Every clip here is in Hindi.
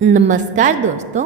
नमस्कार दोस्तों।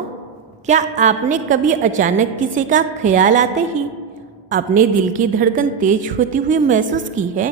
क्या आपने कभी अचानक किसी का ख्याल आते ही अपने दिल की धड़कन तेज होती हुई महसूस की है?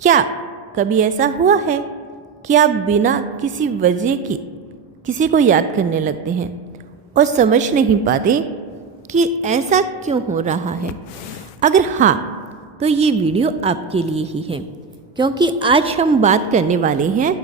क्या कभी ऐसा हुआ है कि आप बिना किसी वजह के किसी को याद करने लगते हैं और समझ नहीं पाते कि ऐसा क्यों हो रहा है? अगर हाँ, तो ये वीडियो आपके लिए ही है, क्योंकि आज हम बात करने वाले हैं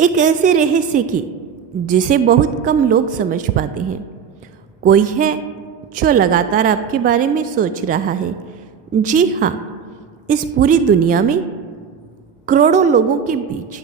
एक ऐसे रहस्य की जिसे बहुत कम लोग समझ पाते हैं। कोई है जो लगातार आपके बारे में सोच रहा है। जी हाँ, इस पूरी दुनिया में करोड़ों लोगों के बीच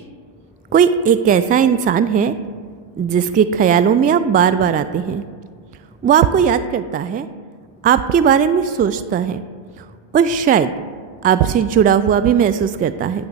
कोई एक ऐसा इंसान है जिसके ख्यालों में आप बार बार आते हैं। वो आपको याद करता है, आपके बारे में सोचता है और शायद आपसे जुड़ा हुआ भी महसूस करता है।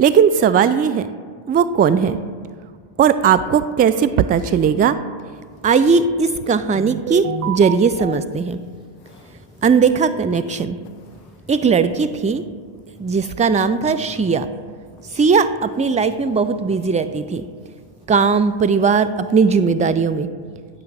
लेकिन सवाल ये है, वो कौन है और आपको कैसे पता चलेगा? आइए इस कहानी के जरिए समझते हैं। अनदेखा कनेक्शन। एक लड़की थी जिसका नाम था शिया। सिया अपनी लाइफ में बहुत बिजी रहती थी, काम, परिवार, अपनी जिम्मेदारियों में।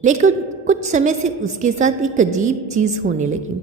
लेकिन कुछ समय से उसके साथ एक अजीब चीज़ होने लगी।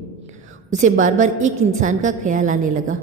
उसे बार बार एक इंसान का ख्याल आने लगा,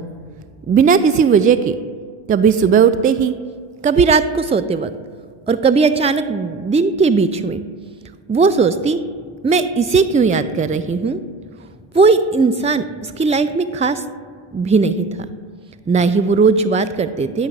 बिना किसी वजह के। कभी सुबह उठते ही, कभी रात को सोते वक्त और कभी अचानक दिन के बीच में। वो सोचती, मैं इसे क्यों याद कर रही हूँ? वो इंसान उसकी लाइफ में खास भी नहीं था, ना ही वो रोज बात करते थे।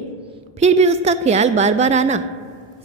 फिर भी उसका ख्याल बार बार आना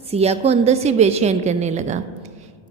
सिया को अंदर से बेचैन करने लगा।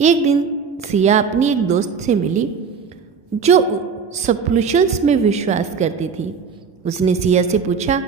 एक दिन सिया अपनी एक दोस्त से मिली जो सप्लुशल्स में विश्वास करती थी। उसने सिया से पूछा,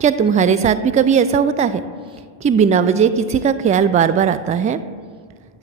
क्या तुम्हारे साथ भी कभी ऐसा होता है कि बिना वजह किसी का ख्याल बार बार आता है?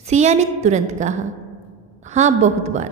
सिया ने तुरंत कहा, हाँ, बहुत बार।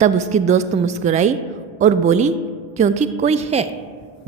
तब उसकी दोस्त मुस्कुराई और बोली, क्योंकि कोई है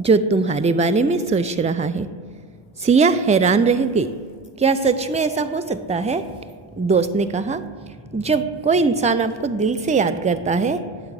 जो तुम्हारे बारे में सोच रहा है। सिया हैरान रह गई, क्या सच में ऐसा हो सकता है? दोस्त ने कहा, जब कोई इंसान आपको दिल से याद करता है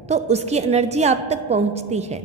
तो उसकी एनर्जी आप तक पहुंचती है।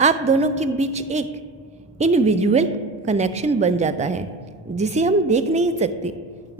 आप दोनों के बीच एक इनविजुअल कनेक्शन बन जाता है जिसे हम देख नहीं सकते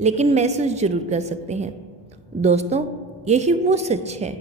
लेकिन महसूस जरूर कर सकते हैं। दोस्तों, यही वो सच है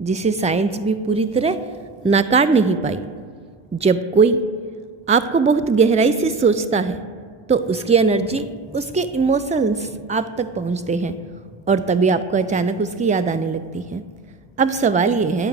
जिसे साइंस भी पूरी तरह नकार नहीं पाई। जब कोई आपको बहुत गहराई से सोचता है तो उसकी एनर्जी, उसके इमोशंस आप तक पहुंचते हैं और तभी आपको अचानक उसकी याद आने लगती है। अब सवाल ये है,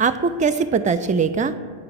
आपको कैसे पता चलेगा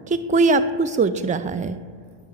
कि कोई आपको सोच रहा है?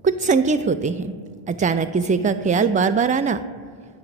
कुछ संकेत होते हैं। अचानक किसी का ख्याल बार बार आना,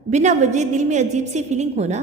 बिना वजह दिल में अजीब सी फीलिंग होना,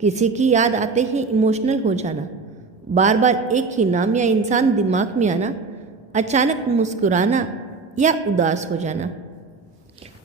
किसी की याद आते ही इमोशनल हो जाना, बार बार एक ही नाम या इंसान दिमाग में आना, अचानक मुस्कुराना या उदास हो जाना।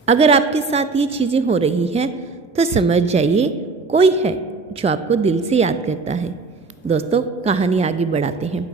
अगर आपके साथ ये चीज़ें हो रही हैं तो समझ जाइए कोई है जो आपको दिल से याद करता है। दोस्तों, कहानी आगे बढ़ाते हैं।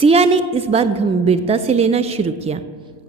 सिया ने इस बार गंभीरता से लेना शुरू किया।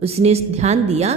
उसने ध्यान दिया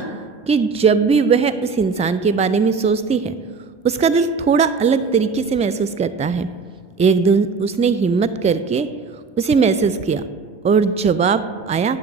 कि जब भी वह उस इंसान के बारे में सोचती है, उसका दिल थोड़ा अलग तरीके से महसूस करता है। एक दिन उसने हिम्मत करके उसे मैसेज किया और जवाब आया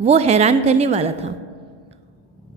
वो हैरान करने वाला था।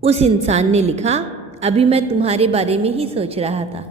उस इंसान ने लिखा, अभी मैं तुम्हारे बारे में ही सोच रहा था।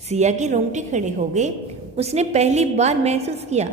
सिया के रोंगटे खड़े हो गए। उसने पहली बार महसूस किया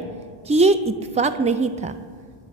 कि ये इत्तेफाक नहीं था,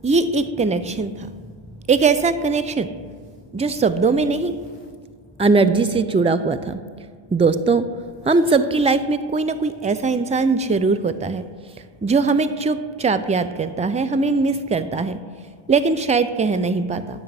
ये एक कनेक्शन था। एक ऐसा कनेक्शन जो शब्दों में नहीं, एनर्जी से जुड़ा हुआ था। दोस्तों, हम सबकी लाइफ में कोई ना कोई ऐसा इंसान जरूर होता है जो हमें चुपचाप याद करता है, हमें मिस करता है, लेकिन शायद कह नहीं पाता।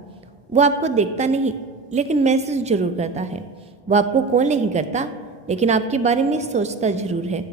वो आपको देखता नहीं लेकिन महसूस जरूर करता है। वो आपको कॉल नहीं करता लेकिन आपके बारे में सोचता जरूर है।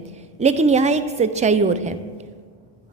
लेकिन यहाँ एक सच्चाई और है,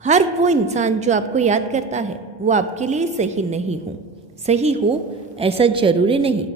हर वो इंसान जो आपको याद करता है वो आपके लिए सही हो ऐसा जरूरी नहीं।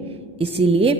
इसीलिए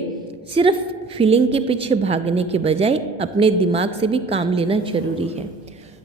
सिर्फ फीलिंग के पीछे भागने के बजाय अपने दिमाग से भी काम लेना जरूरी है।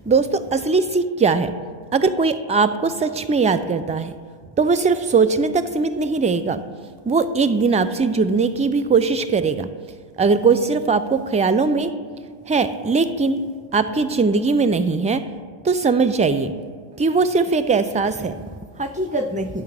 दोस्तों, असली सीख क्या है? अगर कोई आपको सच में याद करता है तो वो सिर्फ सोचने तक सीमित नहीं रहेगा, वो एक दिन आपसे जुड़ने की भी कोशिश करेगा। अगर कोई सिर्फ आपको ख्यालों में है लेकिन आपकी जिंदगी में नहीं है तो समझ जाइए कि वो सिर्फ एक एहसास है, हकीकत नहीं।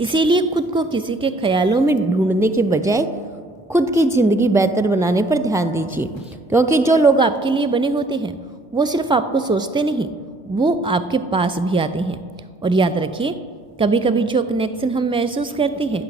इसीलिए खुद को किसी के ख्यालों में ढूंढने के बजाय खुद की ज़िंदगी बेहतर बनाने पर ध्यान दीजिए, क्योंकि जो लोग आपके लिए बने होते हैं वो सिर्फ आपको सोचते नहीं, वो आपके पास भी आते हैं। और याद रखिए, कभी कभी जो कनेक्शन हम महसूस करते हैं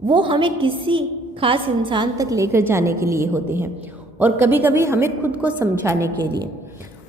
वो हमें किसी खास इंसान तक लेकर जाने के लिए होते हैं, और कभी कभी हमें खुद को समझाने के लिए।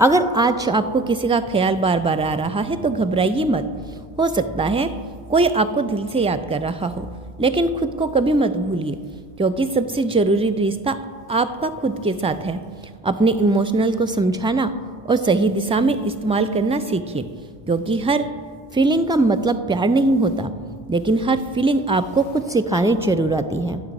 अगर आज आपको किसी का ख्याल बार बार आ रहा है तो घबराइए मत। हो सकता है कोई आपको दिल से याद कर रहा हो, लेकिन खुद को कभी मत भूलिए, क्योंकि सबसे ज़रूरी रिश्ता आपका खुद के साथ है। अपने इमोशनल को समझाना और सही दिशा में इस्तेमाल करना सीखिए, क्योंकि हर फीलिंग का मतलब प्यार नहीं होता, लेकिन हर फीलिंग आपको कुछ सिखाने जरूर आती है।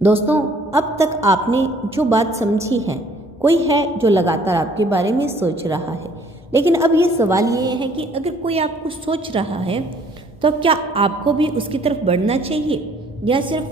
दोस्तों, अब तक आपने जो बात समझी है, कोई है जो लगातार आपके बारे में सोच रहा है, लेकिन अब ये सवाल ये है कि अगर कोई आपको सोच रहा है तो क्या आपको भी उसकी तरफ बढ़ना चाहिए, या सिर्फ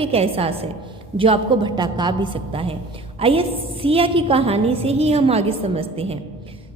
एक एहसास है जो आपको भटका भी सकता है। आइए सिया की कहानी से ही हम आगे समझते हैं,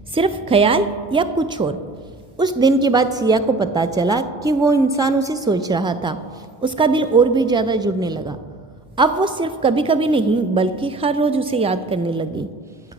सिर्फ ख्याल या कुछ और। उस दिन के बाद सिया को पता चला कि वो इंसान उसे सोच रहा था। उसका दिल और भी ज़्यादा जुड़ने लगा। अब वो सिर्फ कभी कभी नहीं बल्कि हर रोज़ उसे याद करने लगी।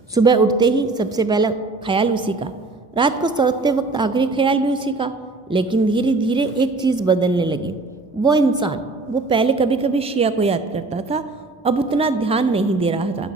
सुबह उठते ही सबसे पहला ख्याल उसी का, रात को सोते वक्त आखिरी ख्याल भी उसी का। लेकिन धीरे धीरे एक चीज़ बदलने लगी। वो इंसान, वो पहले कभी कभी शिया को याद करता था, अब उतना ध्यान नहीं दे रहा था।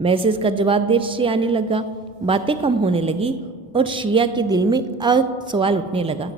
मैसेज का जवाब देर से आने लगा, बातें कम होने लगी, और शिया के दिल में अब सवाल उठने लगा,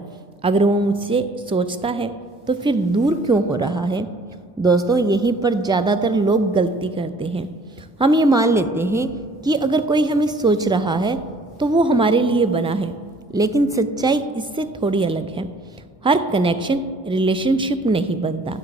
अगर वो मुझसे सोचता है तो फिर दूर क्यों हो रहा है। दोस्तों, यहीं पर ज़्यादातर लोग गलती करते हैं। हम ये मान लेते हैं कि अगर कोई हमें सोच रहा है तो वो हमारे लिए बना है, लेकिन सच्चाई इससे थोड़ी अलग है। हर कनेक्शन रिलेशनशिप नहीं बनता।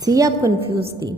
सिया कंफ्यूज थी।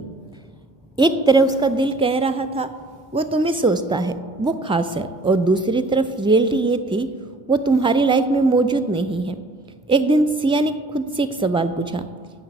एक तरफ उसका दिल कह रहा था वो तुम्हें सोचता है, वो खास है, और दूसरी तरफ रियलिटी ये थी वो तुम्हारी लाइफ में मौजूद नहीं है। एक दिन सिया ने खुद से एक सवाल पूछा,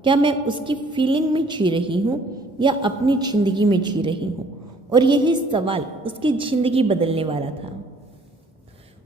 क्या मैं उसकी फीलिंग में जी रही हूँ या अपनी ज़िंदगी में जी रही हूँ। और यही सवाल उसकी ज़िंदगी बदलने वाला था।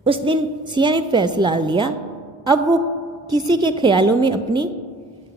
उस दिन सिया ने फैसला लिया, अब वो किसी के ख्यालों में अपनी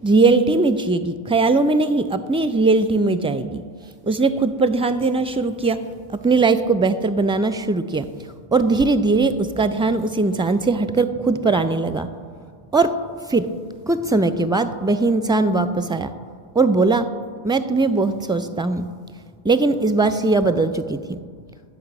रियलिटी में जिएगी, ख्यालों में नहीं, अपनी रियलिटी में जाएगी। उसने खुद पर ध्यान देना शुरू किया, अपनी लाइफ को बेहतर बनाना शुरू किया, और धीरे धीरे उसका ध्यान उस इंसान से हटकर खुद पर आने लगा। और फिर कुछ समय के बाद वही इंसान वापस आया और बोला, मैं तुम्हें बहुत सोचता हूँ। लेकिन इस बार सिया बदल चुकी थी।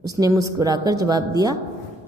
उसने मुस्कुराकर जवाब दिया,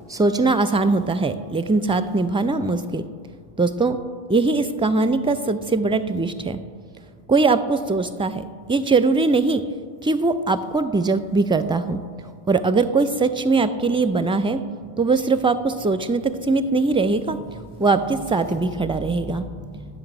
सोचना आसान होता है लेकिन साथ निभाना मुश्किल। दोस्तों, यही इस कहानी का सबसे बड़ा ट्विस्ट है। कोई आपको सोचता है, ये जरूरी नहीं कि वो आपको डिजर्व भी करता हो। और अगर कोई सच में आपके लिए बना है तो वो सिर्फ आपको सोचने तक सीमित नहीं रहेगा, वो आपके साथ भी खड़ा रहेगा।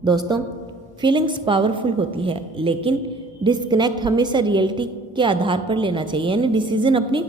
दोस्तों, फीलिंग्स पावरफुल होती है, लेकिन डिस्कनेक्ट हमेशा रियलिटी के आधार पर लेना चाहिए, यानी डिसीजन अपनी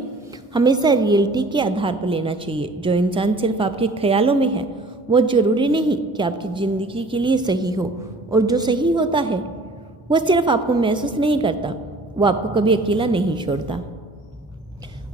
हमेशा रियलिटी के आधार पर लेना चाहिए। जो इंसान सिर्फ आपके ख्यालों में है वो जरूरी नहीं कि आपकी ज़िंदगी के लिए सही हो, और जो सही होता है वो सिर्फ आपको महसूस नहीं करता, वो आपको कभी अकेला नहीं छोड़ता।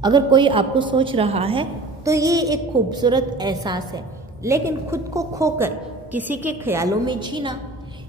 अगर कोई आपको सोच रहा है तो ये एक खूबसूरत एहसास है, लेकिन खुद को खोकर किसी के ख्यालों में जीना,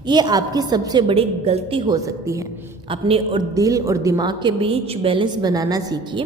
ये आपकी सबसे बड़ी गलती हो सकती है। अपने और दिल और दिमाग के बीच बैलेंस बनाना सीखिए,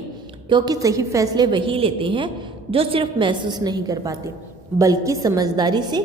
क्योंकि सही फैसले वही लेते हैं जो सिर्फ महसूस नहीं कर पाते बल्कि समझदारी से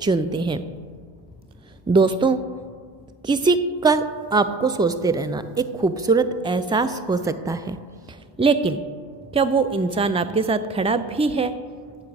चुनते हैं। दोस्तों, किसी का आपको सोचते रहना एक खूबसूरत एहसास हो सकता है, लेकिन क्या वो इंसान आपके साथ खड़ा भी है?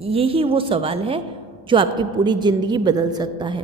यही वो सवाल है जो आपकी पूरी जिंदगी बदल सकता है।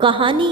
कहानी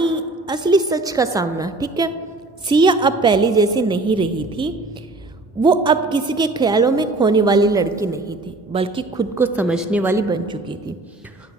असली सच का सामना, ठीक है। सिया अब पहले जैसी नहीं रही थी। वो अब किसी के ख्यालों में खोने वाली लड़की नहीं थी, बल्कि खुद को समझने वाली बन चुकी थी।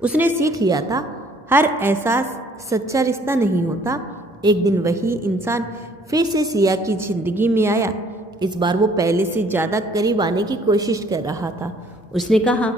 उसने सीख लिया था, हर एहसास सच्चा रिश्ता नहीं होता। एक दिन वही इंसान फिर से सिया की जिंदगी में आया। इस बार वो पहले से ज़्यादा करीब आने की कोशिश कर रहा था। उसने कहा,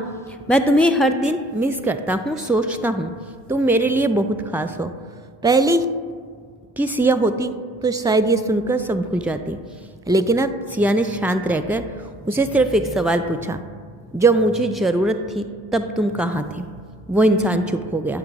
मैं तुम्हें हर दिन मिस करता हूँ, सोचता हूँ, तुम मेरे लिए बहुत खास हो। पहली की सिया होती तो शायद ये सुनकर सब भूल जाती, लेकिन अब सिया ने शांत रहकर उसे सिर्फ एक सवाल पूछा, जब मुझे ज़रूरत थी तब तुम कहाँ थे? वो इंसान चुप हो गया,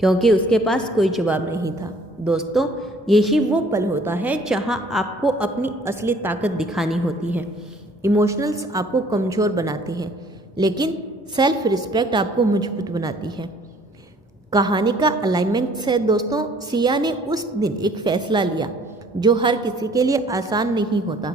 क्योंकि उसके पास कोई जवाब नहीं था। दोस्तों, यही वो पल होता है जहां आपको अपनी असली ताकत दिखानी होती है। इमोशनल्स आपको कमज़ोर बनाती है, लेकिन सेल्फ रिस्पेक्ट आपको मजबूत बनाती है। कहानी का अलाइनमेंट है दोस्तों, सिया ने उस दिन एक फ़ैसला लिया जो हर किसी के लिए आसान नहीं होता।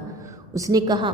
उसने कहा,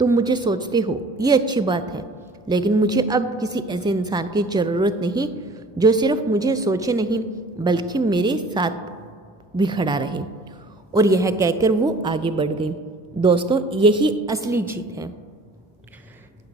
तुम मुझे सोचते हो, ये अच्छी बात है, लेकिन मुझे अब किसी ऐसे इंसान की ज़रूरत नहीं जो सिर्फ मुझे सोचे नहीं बल्कि मेरे साथ भी खड़ा रहे। और यह कहकर वो आगे बढ़ गई। दोस्तों, यही असली जीत है।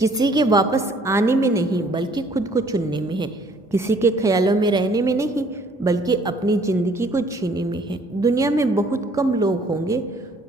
किसी के वापस आने में नहीं बल्कि खुद को चुनने में है। किसी के ख्यालों में रहने में नहीं बल्कि अपनी ज़िंदगी को जीने में है। दुनिया में बहुत कम लोग होंगे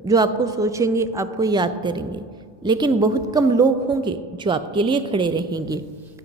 जो आपको सोचेंगे, आपको याद करेंगे, लेकिन बहुत कम लोग होंगे जो आपके लिए खड़े रहेंगे।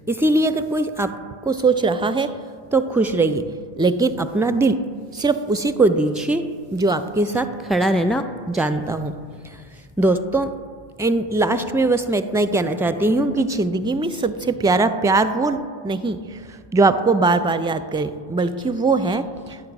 इसीलिए अगर कोई आपको सोच रहा है तो खुश रहिए, लेकिन अपना दिल सिर्फ उसी को दीजिए जो आपके साथ खड़ा रहना जानता हो। दोस्तों, एंड लास्ट में बस मैं इतना ही कहना चाहती हूँ कि ज़िंदगी में सबसे प्यारा प्यार वो नहीं जो आपको बार बार याद करे, बल्कि वो है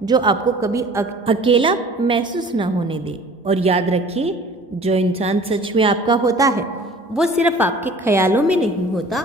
जो आपको कभी अकेला महसूस ना होने दे। और याद रखिए, जो इंसान सच में आपका होता है वो सिर्फ आपके ख्यालों में नहीं होता,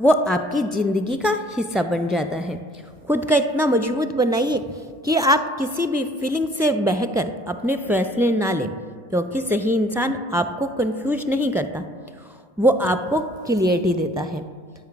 वो आपकी ज़िंदगी का हिस्सा बन जाता है। खुद का इतना मजबूत बनाइए कि आप किसी भी फीलिंग से बहकर अपने फैसले ना लें, क्योंकि सही इंसान आपको कंफ्यूज नहीं करता, वो आपको क्लियरिटी देता है।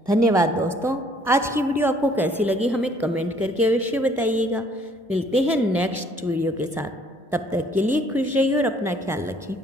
धन्यवाद दोस्तों। आज की वीडियो आपको कैसी लगी हमें कमेंट करके अवश्य बताइएगा। मिलते हैं नेक्स्ट वीडियो के साथ। तब तक के लिए खुश रहिए और अपना ख्याल रखिए।